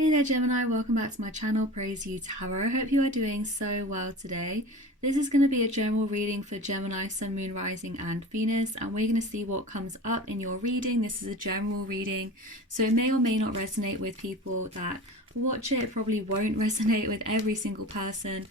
Hey there Gemini, welcome back to my channel, Praise You Tarot. I hope you are doing so well today. This is going to be a general reading for Gemini, Sun, Moon, Rising and Venus, and we're going to see what comes up in your reading. This is a general reading, so it may or may not resonate with people that watch it. It probably won't resonate with every single person.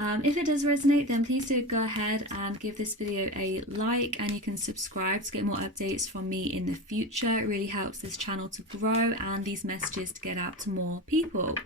If it does resonate, then please do go ahead and give this video a like, and you can subscribe to get more updates from me in the future. It really helps this channel to grow and these messages to get out to more people.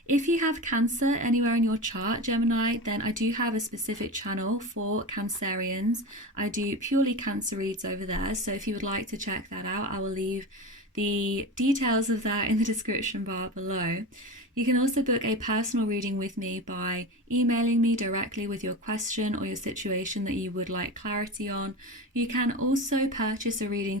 If you have Cancer anywhere in your chart, Gemini, then I do have a specific channel for Cancerians. I do purely Cancer reads over there, so if you would like to check that out, I will leave the details of that in the description bar below. You can also book a personal reading with me by emailing me directly with your question or your situation that you would like clarity on. You can also purchase a reading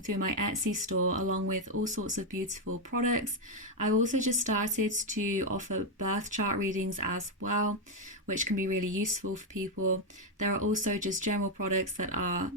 through my Etsy store along with all sorts of beautiful products. I've also just started to offer birth chart readings as well, which can be really useful for people. There are also just general products that are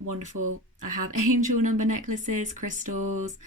wonderful. I have angel number necklaces, crystals,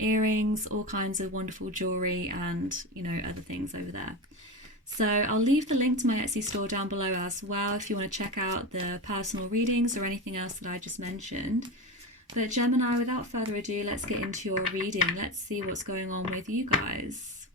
earrings, all kinds of wonderful jewelry and other things over there. So I'll leave the link to my Etsy store down below as well if you want to check out the personal readings or anything else that I just mentioned. But Gemini, without further ado, let's get into your reading. Let's see what's going on with you guys.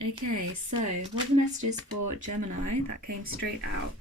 Okay, so what are the messages for Gemini that came straight out?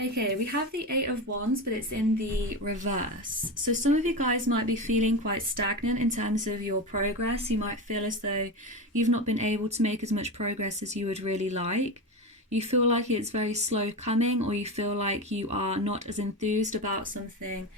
Okay, we have the Eight of Wands, but it's in the reverse. So some of you guys might be feeling quite stagnant in terms of your progress. You might feel as though you've not been able to make as much progress as you would really like. You feel like it's very slow coming, or you feel like you are not as enthused about something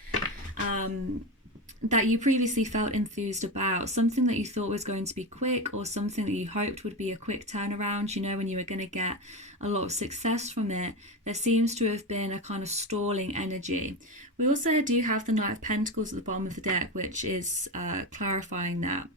that you previously felt enthused about, something that you thought was going to be quick, or something that you hoped would be a quick turnaround, when you were going to get a lot of success from it. There seems to have been a kind of stalling energy. We also do have the Knight of Pentacles at the bottom of the deck, which is clarifying that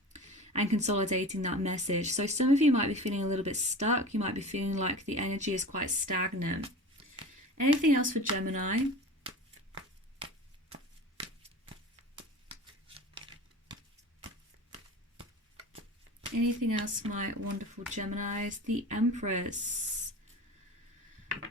and consolidating that message. So some of you might be feeling a little bit stuck. You might be feeling like the energy is quite stagnant. Anything else for Gemini? Anything else, my wonderful Geminis? The Empress.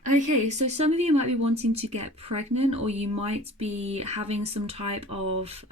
Okay, so some of you might be wanting to get pregnant, or you might be having some type of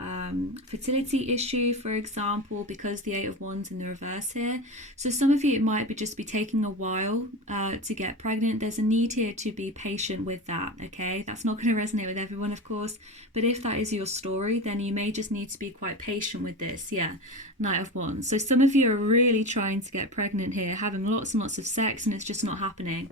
fertility issue, for example, because the Eight of Wands in the reverse here. So some of you, it might be just be taking a while to get pregnant. There's a need here to be patient with that, okay? That's not going to resonate with everyone, of course, but if that is your story, then you may just need to be quite patient with this. Yeah, Knight of Wands. So some of you are really trying to get pregnant here, having lots and lots of sex, and it's just not happening.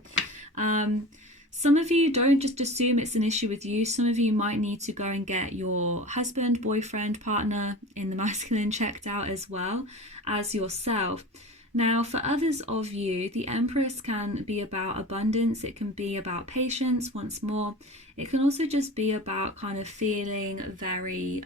Some of you don't just assume it's an issue with you. Some of you might need to go and get your husband, boyfriend, partner in the masculine checked out as well as yourself. Now, for others of you, the Empress can be about abundance. It can be about patience once more. It can also just be about kind of feeling very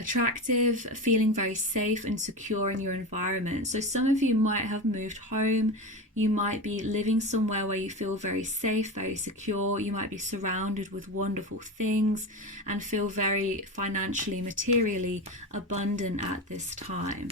attractive, feeling very safe and secure in your environment. So some of you might have moved home. You might be living somewhere where you feel very safe, very secure. You might be surrounded with wonderful things and feel very financially, materially abundant at this time.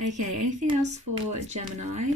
Okay, anything else for Gemini?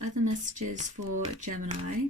Other messages for Gemini?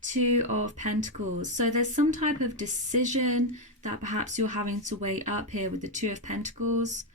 Two of Pentacles. So there's some type of decision that perhaps you're having to weigh up here with the Two of Pentacles.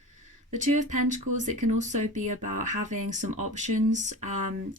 The Two of Pentacles, it can also be about having some options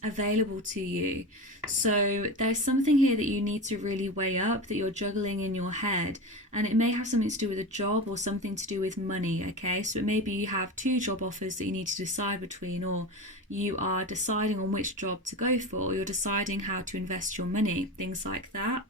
available to you. So there's something here that you need to really weigh up, that you're juggling in your head, and it may have something to do with a job or something to do with money, okay? So maybe you have two job offers that you need to decide between, or you are deciding on which job to go for, or you're deciding how to invest your money, things like that.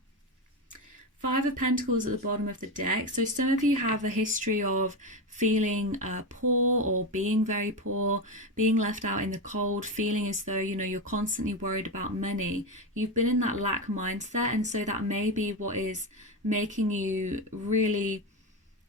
Five of Pentacles at the bottom of the deck. So some of you have a history of feeling poor, or being very poor, being left out in the cold, feeling as though, you're constantly worried about money. You've been in that lack mindset, and so that may be what is making you really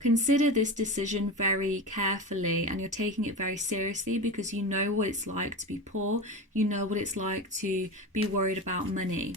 Consider this decision very carefully, and you're taking it very seriously because you know what it's like to be poor. You know what it's like to be worried about money.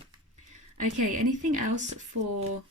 Okay, anything else for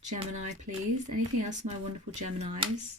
Gemini, please? Anything else, my wonderful Geminis?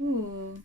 Ooh.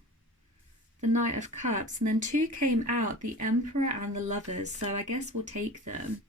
The Knight of Cups, and then 2 came out, the Emperor and the Lovers, so I guess we'll take them.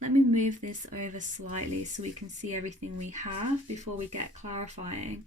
Let me move this over slightly so we can see everything we have before we get clarifying.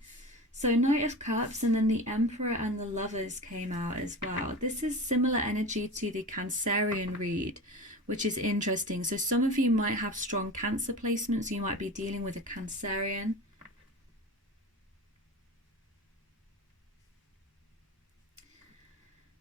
So Knight of Cups, and then the Emperor and the Lovers came out as well. This is similar energy to the Cancerian read, which is interesting. So some of you might have strong Cancer placements, you might be dealing with a Cancerian.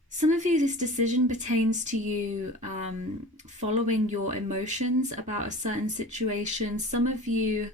Some of you, this decision pertains to you following your emotions about a certain situation. Some of you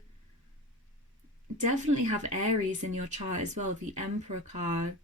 definitely have Aries in your chart as well, the Emperor card.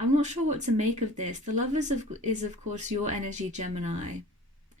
I'm not sure what to make of this. The Lovers is of course your energy, Gemini.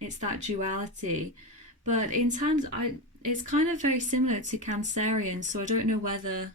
It's that duality. But in terms, it's kind of very similar to Cancerian, so I don't know whether...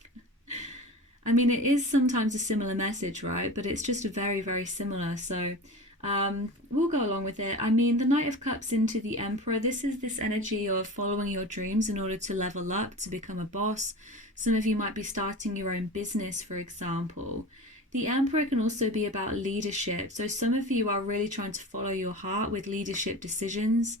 I mean, it is sometimes a similar message, right? But it's just very, very similar. So we'll go along with it. I mean, the Knight of Cups into the Emperor, this is this energy of following your dreams in order to level up, to become a boss. Some of you might be starting your own business, for example. The Emperor can also be about leadership. So some of you are really trying to follow your heart with leadership decisions.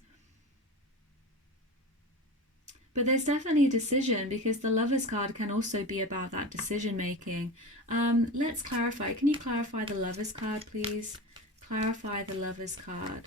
But there's definitely a decision, because the Lovers card can also be about that decision making. Let's clarify. Can you clarify the Lovers card, please? Clarify the Lovers card.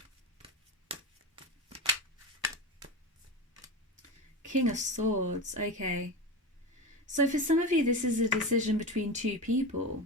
King of Swords. Okay. So for some of you, this is a decision between 2 people.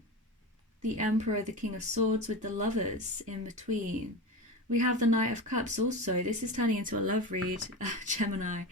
The Emperor, the King of Swords, with the Lovers in between. We have the Knight of Cups also. This is turning into a love read, Gemini.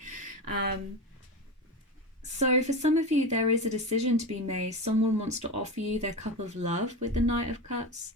So for some of you, there is a decision to be made. Someone wants to offer you their cup of love with the Knight of Cups.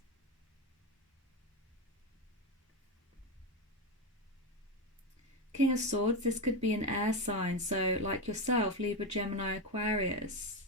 King of Swords, this could be an air sign. So like yourself, Libra, Gemini, Aquarius.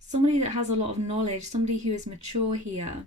Somebody that has a lot of knowledge, somebody who is mature here.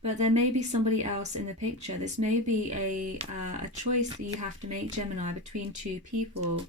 But there may be somebody else in the picture. This may be a choice that you have to make, Gemini, between 2 people.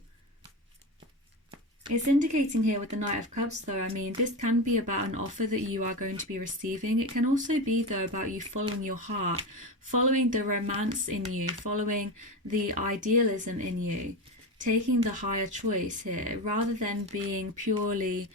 It's indicating here with the Knight of Cups, though, I mean, this can be about an offer that you are going to be receiving. It can also be, though, about you following your heart, following the romance in you, following the idealism in you, taking the higher choice here, rather than being purely...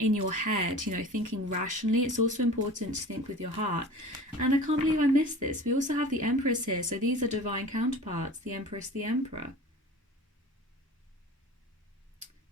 in your head, you know, thinking rationally. It's also important to think with your heart. And I can't believe I missed this. We also have the Empress here. So these are divine counterparts, the Empress, the Emperor.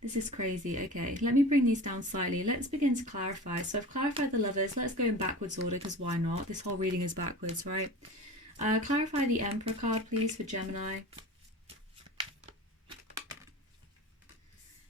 This is crazy. Okay, let me bring these down slightly. Let's begin to clarify. So I've clarified the Lovers. Let's go in backwards order, because why not? This whole reading is backwards, right? Clarify the Emperor card, please, for Gemini.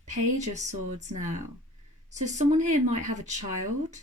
Page of Swords now. So someone here might have a child.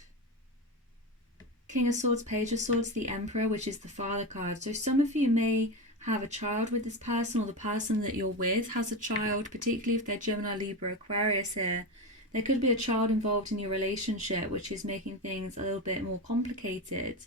King of Swords, Page of Swords, the Emperor, which is the father card. So some of you may have a child with this person, or the person that you're with has a child, particularly if they're Gemini, Libra, Aquarius here. There could be a child involved in your relationship, which is making things a little bit more complicated.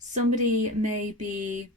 Somebody may be...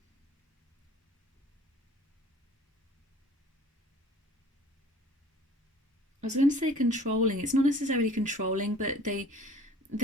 I was going to say controlling. It's not necessarily controlling, but they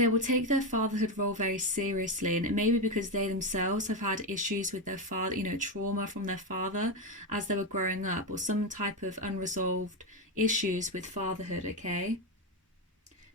will take their fatherhood role very seriously, and it may be because they themselves have had issues with their father, you know, trauma from their father as they were growing up, or some type of unresolved issues with fatherhood, okay?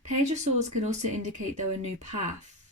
Page of Swords can also indicate, though, a new path.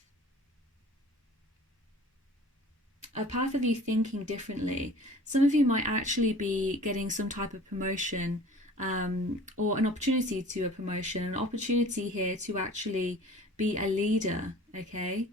A path of you thinking differently. Some of you might actually be getting some type of promotion, or an opportunity to a promotion, an opportunity here to actually be a leader, okay?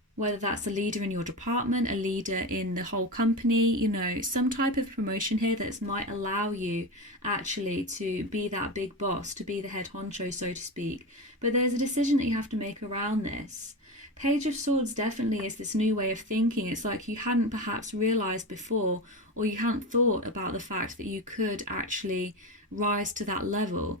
Whether that's a leader in your department, a leader in the whole company, you know, some type of promotion here that might allow you actually to be that big boss, to be the head honcho, so to speak. But there's a decision that you have to make around this. Page of Swords definitely is this new way of thinking. It's like you hadn't perhaps realized before, or you hadn't thought about the fact that you could actually rise to that level,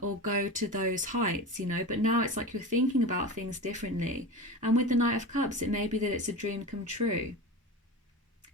or go to those heights, you know. But now it's like you're thinking about things differently. And with the Knight of Cups, it may be that it's a dream come true.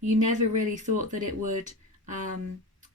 You never really thought that it would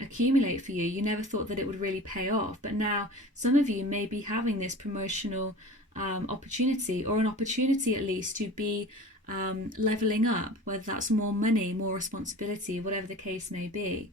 accumulate for you. You never thought that it would really pay off. But now some of you may be having this promotional opportunity, or an opportunity at least to be leveling up, whether that's more money, more responsibility, whatever the case may be.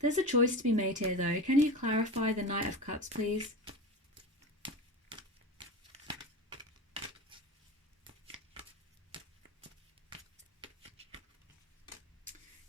There's a choice to be made here though. Can you clarify the Knight of Cups, please?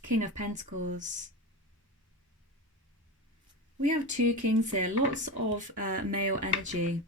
King of Pentacles. We have two kings here, lots of male energy.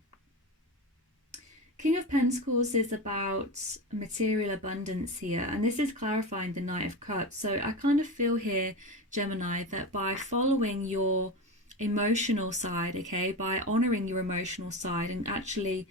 King of Pentacles is about material abundance here, and this is clarifying the Knight of Cups. So I kind of feel here, Gemini, that by following your emotional side, okay, by honoring your emotional side and actually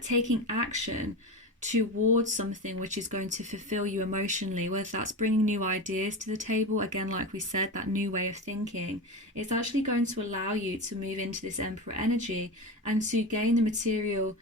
taking action towards something which is going to fulfill you emotionally, whether that's bringing new ideas to the table, again, like we said, that new way of thinking, it's actually going to allow you to move into this Emperor energy and to gain the material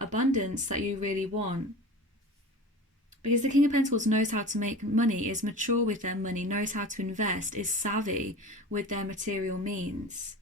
abundance that you really want. Because the King of Pentacles knows how to make money, is mature with their money, knows how to invest, is savvy with their material means.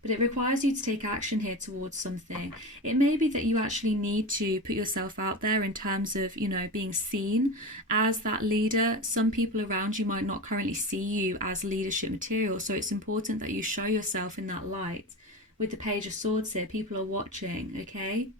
But it requires you to take action here towards something. It may be that you actually need to put yourself out there in terms of, you know, being seen as that leader. Some people around you might not currently see you as leadership material, so it's important that you show yourself in that light. With the Page of Swords here, people are watching, okay?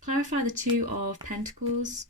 Clarify the Two of Pentacles.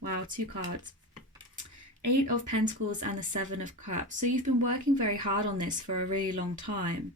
Wow, two cards. Eight of Pentacles and the Seven of Cups. So you've been working very hard on this for a really long time,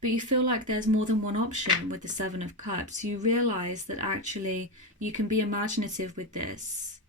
but you feel like there's more than one option with the Seven of Cups. You realize that actually you can be imaginative with this.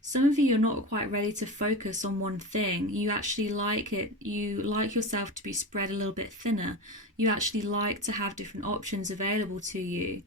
Some of you are not quite ready to focus on one thing. You actually like it. You like yourself to be spread a little bit thinner. You actually like to have different options available to you.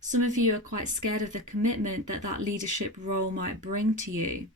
Some of you are quite scared of the commitment that that leadership role might bring to you.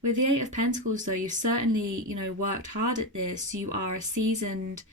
With the Eight of Pentacles, though, you've certainly, you know, worked hard at this. You are a seasoned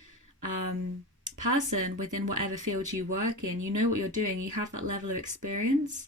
person within whatever field you work in. You know what you're doing. You have that level of experience.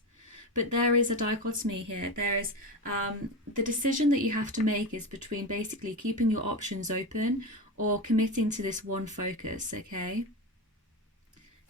But there is a dichotomy here. There is the decision that you have to make is between basically keeping your options open or committing to this one focus, okay?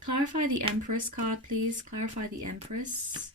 Clarify the Empress card, please. Clarify the Empress.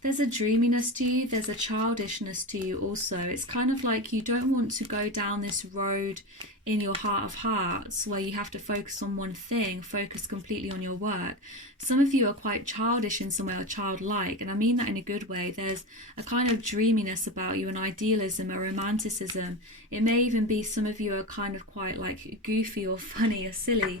There's a dreaminess to you, there's a childishness to you also. It's kind of like you don't want to go down this road in your heart of hearts where you have to focus on one thing, focus completely on your work. Some of you are quite childish in some way, or childlike, and I mean that in a good way. There's a kind of dreaminess about you, an idealism, a romanticism. It may even be some of you are kind of quite like goofy or funny or silly.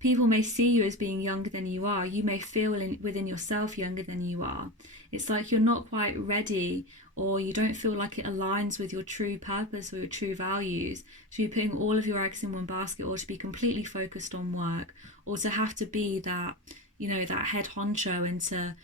People may see you as being younger than you are. You may feel within yourself younger than you are. It's like you're not quite ready, or you don't feel like it aligns with your true purpose or your true values to be putting all of your eggs in one basket, or to be completely focused on work, or to have to be that, you know, that head honcho and to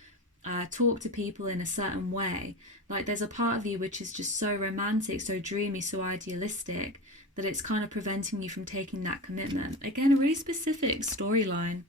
talk to people in a certain way. Like there's a part of you which is just so romantic, so dreamy, so idealistic, that it's kind of preventing you from taking that commitment. Again, a really specific storyline.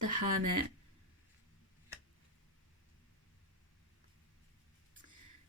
The Hermit.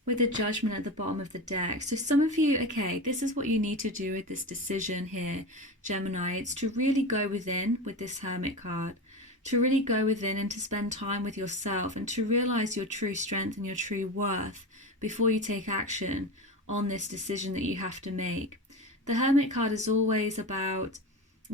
With the Judgment at the bottom of the deck. So some of you, okay, this is what you need to do with this decision here, Gemini. It's to really go within with this Hermit card. To really go within and to spend time with yourself and to realize your true strength and your true worth before you take action on this decision that you have to make. The Hermit card is always about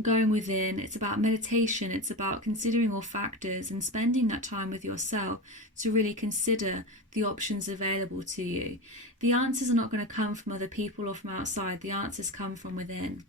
going within. It's about meditation. It's about considering all factors and spending that time with yourself to really consider the options available to you. The answers are not going to come from other people or from outside. The answers come from within.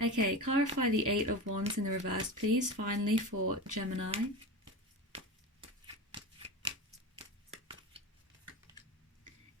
Okay, clarify the Eight of Wands in the reverse, please, finally, for Gemini.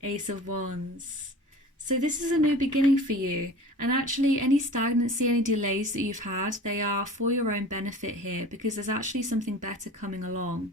Ace of Wands. So this is a new beginning for you. And actually any stagnancy, any delays that you've had, they are for your own benefit here, because there's actually something better coming along.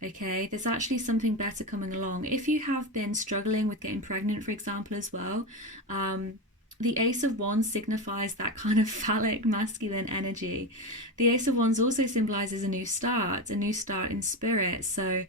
Okay, there's actually something better coming along. If you have been struggling with getting pregnant, for example, as well, the Ace of Wands signifies that kind of phallic masculine energy. The Ace of Wands also symbolizes a new start in spirit. So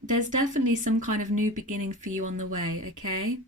there's definitely some kind of new beginning for you on the way, okay?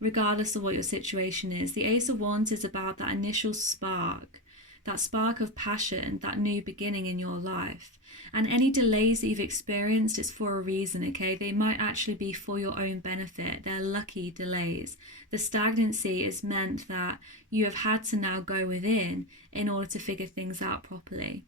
Regardless of what your situation is. The Ace of Wands is about that initial spark, that spark of passion, that new beginning in your life. And any delays that you've experienced, it's for a reason, okay? They might actually be for your own benefit. They're lucky delays. The stagnancy is meant that you have had to now go within in order to figure things out properly.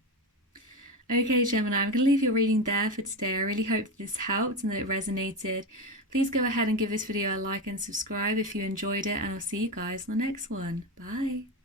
Okay, Gemini, I'm going to leave your reading there for today. I really hope that this helped and that it resonated. Please go ahead and give this video a like and subscribe if you enjoyed it, and I'll see you guys on the next one. Bye.